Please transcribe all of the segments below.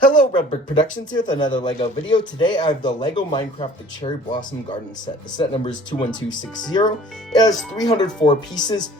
Hello, Red Brick Productions here with another LEGO video. Today I have the LEGO Minecraft The Cherry Blossom Garden set. The set number is 21260. It has 304 pieces,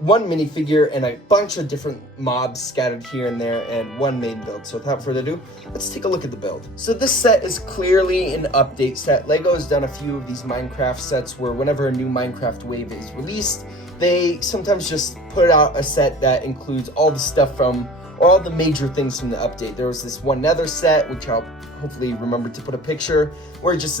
one minifigure, and a bunch of different mobs scattered here and there, and one main build. So without further ado, let's take a look at the build. So this set is clearly an update set. LEGO has done a few of these Minecraft sets where whenever a new Minecraft wave is released, they sometimes just put out a set that includes all the stuff from all the major things from the update. There was this one nether set, which I'll hopefully remember to put a picture, where it just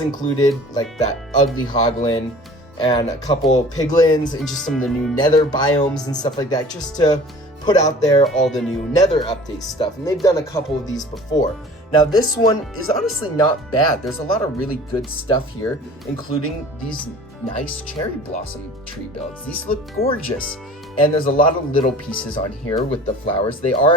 included like that ugly hoglin and a couple piglins and just some of the new nether biomes and stuff like that, just to put out there all the new nether update stuff. And they've done a couple of these before. Now this one is honestly not bad. There's a lot of really good stuff here, including these nice cherry blossom tree builds. These look gorgeous. And there's a lot of little pieces on here with the flowers. They are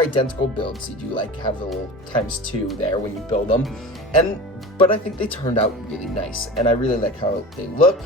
identical builds. You do like have the little ×2 there when you build them. But I think they turned out really nice. And I really like how they look.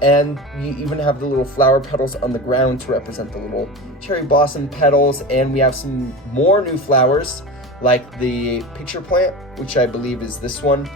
And you even have the little flower petals on the ground to represent the little cherry blossom petals. And we have some more new flowers, like the picture plant, which I believe is this one.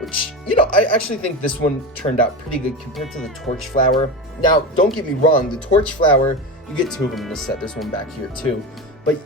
Which, you know, I actually think this one turned out pretty good compared to the torch flower. Now, don't get me wrong, the torch flower, you get two of them in this set. There's one back here too. But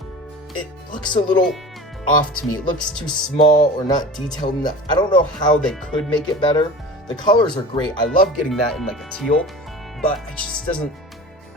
it looks a little off to me. It looks too small or not detailed enough. I don't know how they could make it better. The colors are great. I love getting that in like a teal, but it just doesn't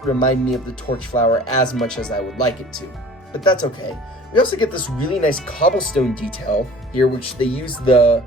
remind me of the torch flower as much as I would like it to. But that's okay. We also get this really nice cobblestone detail here, which they use the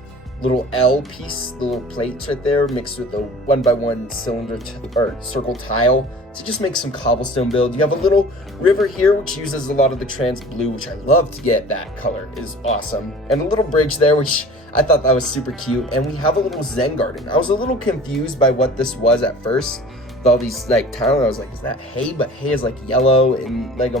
little L piece, the little plates right there, mixed with a 1x1 cylinder or circle tile to just make some cobblestone build. You have a little river here, which uses a lot of the trans blue, which I love to get. That color is awesome. And a little bridge there, which I thought that was super cute. And we have a little Zen garden. I was a little confused by what this was at first. With all these like tile, I was like, is that hay? But hay is like yellow in Lego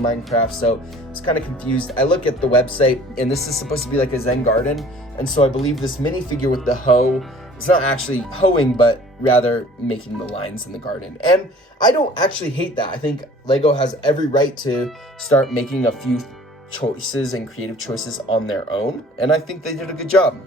Minecraft, so it's kind of confused. I look at the website, and this is supposed to be like a Zen garden. And so I believe this minifigure with the hoe is not actually hoeing, but rather making the lines in the garden. And I don't actually hate that. I think Lego has every right to start making a few choices and creative choices on their own. And I think they did a good job.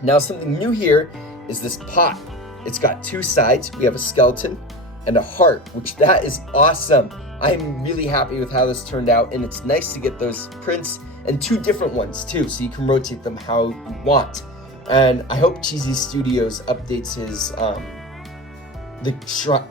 Now, something new here is this pot. It's got two sides. We have a skeleton and a heart, which that is awesome. I'm really happy with how this turned out. And it's nice to get those prints and two different ones too, so you can rotate them how you want. And I hope Cheesy Studios updates his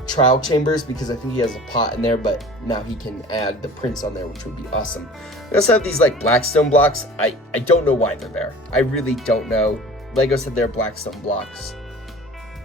trial chambers, because I think he has a pot in there, but now he can add the prints on there, which would be awesome. We also have these like Blackstone blocks. I don't know why they're there. I really don't know. Lego said they're Blackstone blocks.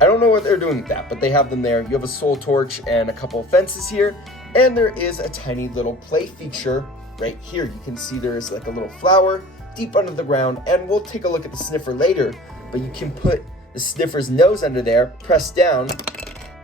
I don't know what they're doing with that, but they have them there. You have a soul torch and a couple of fences here, and there is a tiny little play feature right here. You can see there's like a little flower deep under the ground, and we'll take a look at the sniffer later, but you can put the sniffer's nose under there, press down,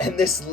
and this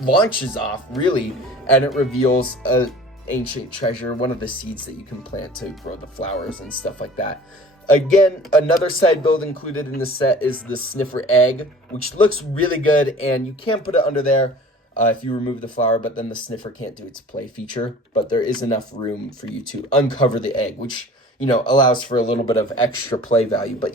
launches off really, and it reveals a ancient treasure, one of the seeds that you can plant to grow the flowers and stuff like that. Again, another side build included in the set is the sniffer egg, which looks really good, and you can put it under there if you remove the flower, but then the sniffer can't do its play feature. But there is enough room for you to uncover the egg, which, you know, allows for a little bit of extra play value. But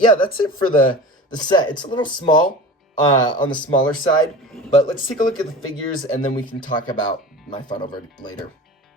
yeah, that's it for the set. It's a little small on the smaller side, but let's take a look at the figures, and then we can talk about my final verdict later.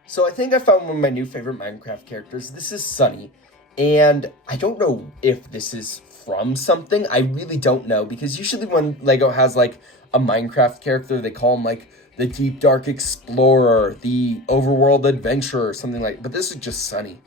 So I think I found one of my new favorite Minecraft characters. This is Sunny. And I don't know if this is from something. I really don't know, because usually when Lego has like a Minecraft character, they call him like the Deep Dark Explorer, the Overworld Adventurer, or something like that. But this is just Sunny.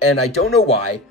And I don't know why,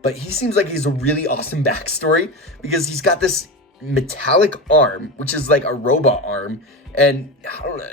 but he seems like he's a really awesome backstory, because he's got this metallic arm, which is like a robot arm. And I don't know,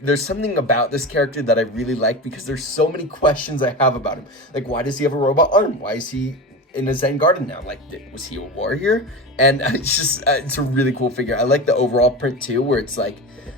there's something about this character that I really like, because there's so many questions I have about him. Like, why does he have a robot arm? Why is he in a Zen garden now? Like, was he a warrior? And it's a really cool figure. I like the overall print too, where it's like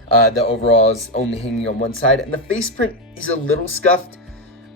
the overall is only hanging on one side, and the face print is a little scuffed.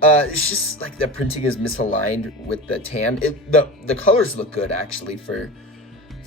It's just like the printing is misaligned with the tan. The colors look good actually for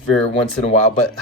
once in a while, but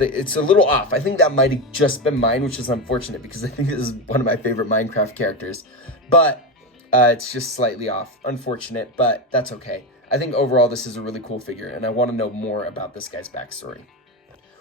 it's a little off. I think that might have just been mine, which is unfortunate, because I think this is one of my favorite Minecraft characters. But It's just slightly off. Unfortunate, but that's okay. I think overall this is a really cool figure, and I want to know more about this guy's backstory.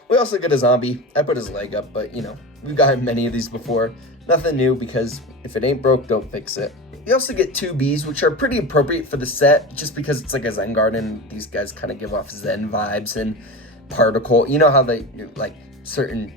We also get a zombie. I put his leg up, but, you know, we've gotten many of these before. Nothing new, because if it ain't broke, don't fix it. We also get 2 bees, which are pretty appropriate for the set, just because it's like a Zen garden. These guys kind of give off Zen vibes and particle. You know how they, like, certain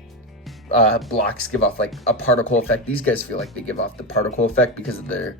blocks give off, like, a particle effect? These guys feel like they give off the particle effect because of their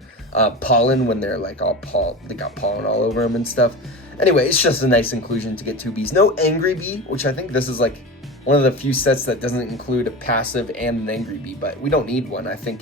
pollen, when they're, like, they got pollen all over them and stuff. Anyway, it's just a nice inclusion to get 2 bees. No angry bee, which I think this is, like, one of the few sets that doesn't include a passive and an angry bee, but we don't need one. I think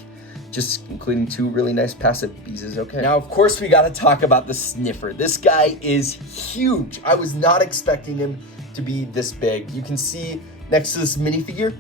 just including 2 really nice passive bees is okay. Now, of course, we got to talk about the sniffer. This guy is huge. I was not expecting him to be this big. You can see next to this minifigure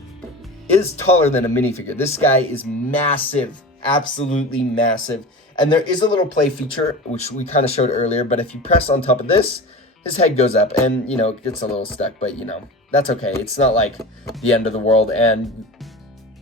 is taller than a minifigure. This guy is massive, absolutely massive. And there is a little play feature, which we kind of showed earlier, but if you press on top of this, his head goes up and, you know, it gets a little stuck, but, you know, that's okay. It's not like the end of the world. And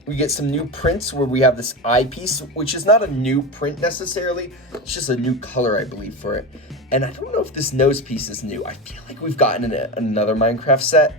we get some new prints where we have this eyepiece, which is not a new print necessarily. It's just a new color, I believe, for it. And I don't know if this nose piece is new. I feel like we've gotten another Minecraft set,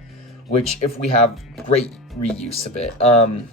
which, if we have, great reuse of it. The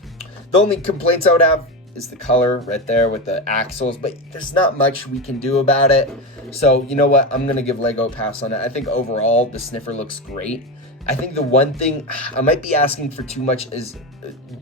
only complaints I would have is the color right there with the axles, but there's not much we can do about it. So, you know what? I'm going to give Lego a pass on it. I think overall the sniffer looks great. I think the one thing I might be asking for too much is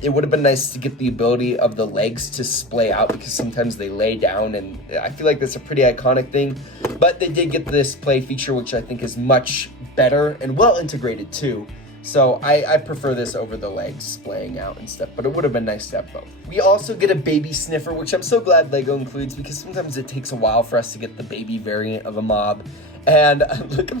it would have been nice to get the ability of the legs to splay out, because sometimes they lay down, and I feel like that's a pretty iconic thing. But they did get this play feature, which I think is much better and well integrated too. So I prefer this over the legs splaying out and stuff, but it would have been nice to have both. We also get a baby sniffer, which I'm so glad Lego includes, because sometimes it takes a while for us to get the baby variant of a mob. And look at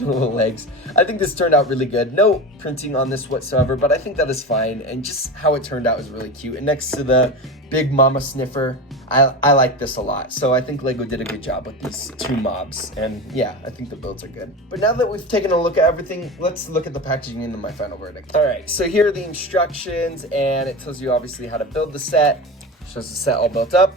the little legs. I think this turned out really good. No printing on this whatsoever, but I think that is fine. And just how it turned out is really cute. And next to the big mama sniffer, I like this a lot. So I think Lego did a good job with these 2 mobs. And yeah, I think the builds are good. But now that we've taken a look at everything, let's look at the packaging and my final verdict. All right, so here are the instructions, and it tells you obviously how to build the set. Shows the set all built up.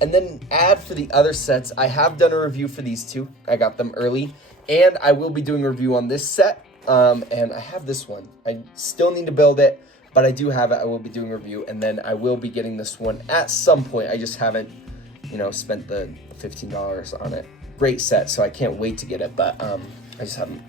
And then add for the other sets. I have done a review for these 2. I got them early. And I will be doing a review on this set, and I have this one. I still need to build it, but I do have it. I will be doing a review, and then I will be getting this one at some point. I just haven't, you know, spent the $15 on it. Great set, so I can't wait to get it, but I just haven't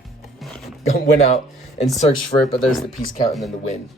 went out and searched for it, but there's the piece count and then the win.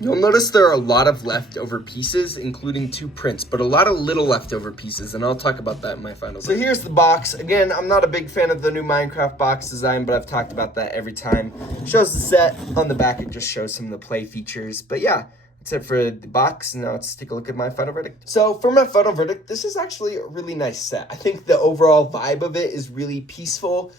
You'll notice there are a lot of leftover pieces, including 2 prints, but a lot of little leftover pieces, and I'll talk about that in my final. So here's the box. Again, I'm not a big fan of the new Minecraft box design, but I've talked about that every time. Shows the set. On the back, it just shows some of the play features. But yeah, that's it for the box. Now let's take a look at my final verdict. So for my final verdict, this is actually a really nice set. I think the overall vibe of it is really peaceful.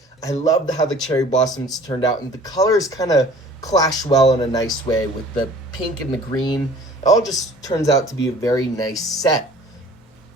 I loved how the cherry blossoms turned out, and the colors kind of clash well in a nice way with the pink and the green. It all just turns out to be a very nice set.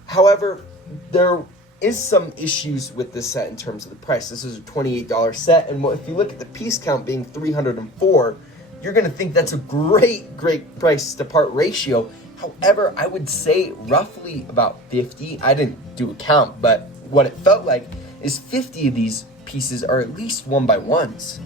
However, there is some issues with this set in terms of the price. This is a $28 set, and if you look at the piece count being 304, you're going to think that's a great price to part ratio. However, I would say roughly about 50. I didn't do a count, but what it felt like is 50 of these pieces are at least 1x1s.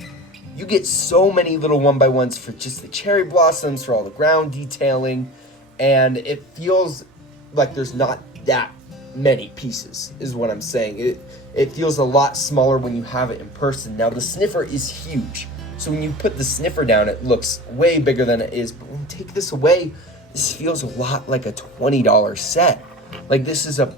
You get so many little 1x1s for just the cherry blossoms, for all the ground detailing, and it feels like there's not that many pieces, is what I'm saying. It feels a lot smaller when you have it in person. Now, the sniffer is huge, so when you put the sniffer down, it looks way bigger than it is, but when you take this away, this feels a lot like a $20 set. Like, this is a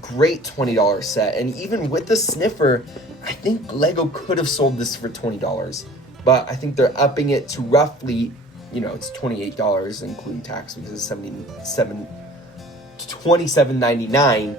great $20 set, and even with the sniffer, I think Lego could have sold this for $20. But I think they're upping it to roughly, you know, it's $28, including tax, because it's $27.99.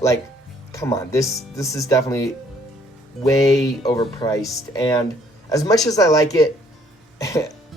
Like, come on, this is definitely way overpriced. And as much as I like it,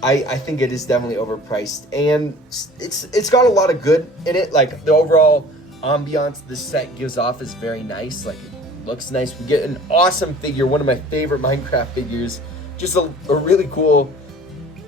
I think it is definitely overpriced. And it's got a lot of good in it. Like, the overall ambiance this set gives off is very nice. Like, it looks nice. We get an awesome figure, one of my favorite Minecraft figures. Just a really cool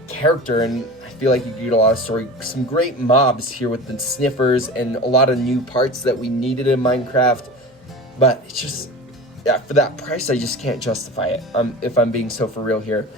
character, and I feel like you get a lot of story. Some great mobs here with the sniffers and a lot of new parts that we needed in Minecraft. but it's just, yeah, for that price, I just can't justify it. If I'm being so for real here.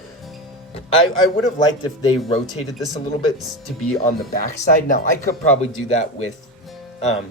I would have liked if they rotated this a little bit to be on the back side. Now, I could probably do that with a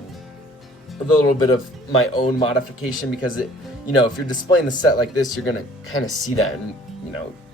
little bit of my own modification, because it, if you're displaying the set like this, you're gonna kind of see that, and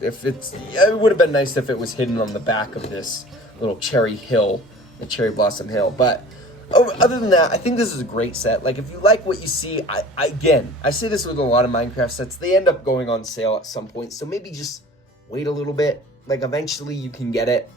it would have been nice if it was hidden on the back of this little cherry hill, the cherry blossom hill. But other than that, I think this is a great set. Like, if you like what you see, I say this with a lot of Minecraft sets, they end up going on sale at some point, so maybe just wait a little bit. Like, eventually you can get it,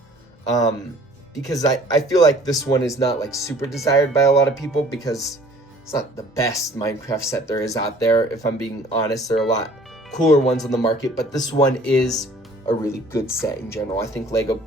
because I feel like this one is not like super desired by a lot of people, because it's not the best Minecraft set there is out there. If I'm being honest, there are a lot cooler ones on the market, but this one is a really good set in general. I think Lego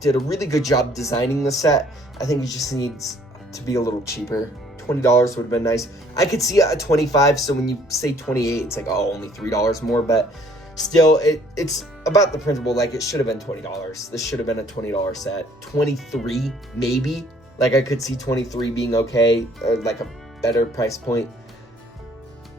did a really good job designing the set. I think it just needs to be a little cheaper. $20 would have been nice. I could see it at $25, so when you say $28, it's like, oh, only $3 more, but still, it's about the principle. Like, it should have been $20. This should have been a $20 set. 23, maybe. Like, I could see 23 being okay, or like a better price point.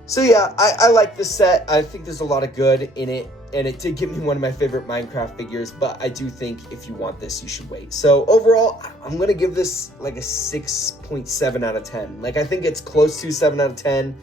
So yeah, I like this set. I think there's a lot of good in it, and it did give me one of my favorite Minecraft figures, but I do think if you want this, you should wait. So overall, I'm going to give this like a 6.7 out of 10. Like, I think it's close to 7 out of 10,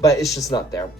but it's just not there.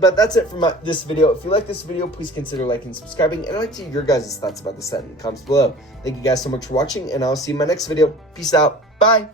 But that's it for this video. If you like this video, please consider liking and subscribing, and I'd like to hear your guys' thoughts about the set in the comments below. Thank you guys so much for watching, and I'll see you in my next video. Peace out. Bye.